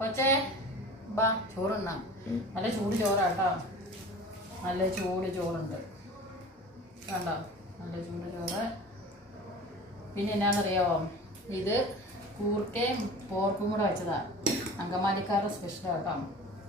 കൊച്ചേ ബാ ചോറുണ്ണാം. നല്ല ചൂട് ചോറാട്ടോ, നല്ല ചൂട് ചോറുണ്ട് കണ്ടോ, നല്ല ചൂട് ചോറ്. പിന്നെ എന്നാണെന്നറിയാമോ, ഇത് കൂർക്കയും പോർക്കും കൂടെ വെച്ചതാണ്. അങ്കമാലിക്കാരുടെ സ്പെഷ്യലാണ് കേട്ടോ.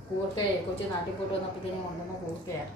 കൂർക്കയെ കൊച്ചി നാട്ടിൽ പോയിട്ട് വന്നപ്പോഴത്തേനും കൊണ്ടുവന്ന കൂർക്കയാണ്.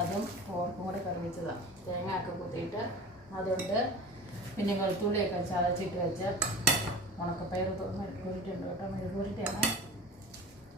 അതും പോർക്കും കൂടെ കറി വെച്ചതാണ്. തേങ്ങ ഒക്കെ കുത്തിയിട്ട് അതുകൊണ്ട് പിന്നെ വെളുത്തുള്ളിയൊക്കെ ചതച്ചിട്ട് വെച്ച് ഉണക്കപ്പയർ മെഴുകുവരട്ടിയുണ്ട് കേട്ടോ. മെഴുകുവരട്ടിയാണ്,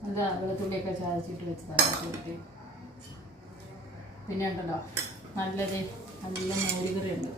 എന്താ വെളുത്തുള്ളിയൊക്കെ ചതച്ചിട്ട് വെച്ചതാണ് കൂർത്തി. പിന്നെ ഉണ്ടല്ലോ നല്ല മോരുകറിയുണ്ട്,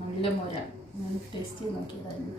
നല്ല മോരാണ്. ഞാൻ ടേസ്റ്റ് ചെയ്ത് നോക്കിയതായിരുന്നു.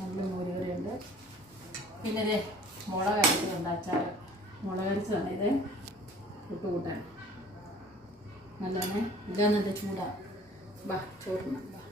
നല്ല മോരുകറിയുണ്ട്. പിന്നെ ഇത് മുളക് അരച്ചതുണ്ട്, അച്ചാർ മുളക് അരച്ചതാണ്. ഇത് ഉപ്പ് കൂട്ടാൻ നല്ലതാണ്. ഇതാ നല്ല ചൂടാണ്. ബാ ചോറിന് ബാ.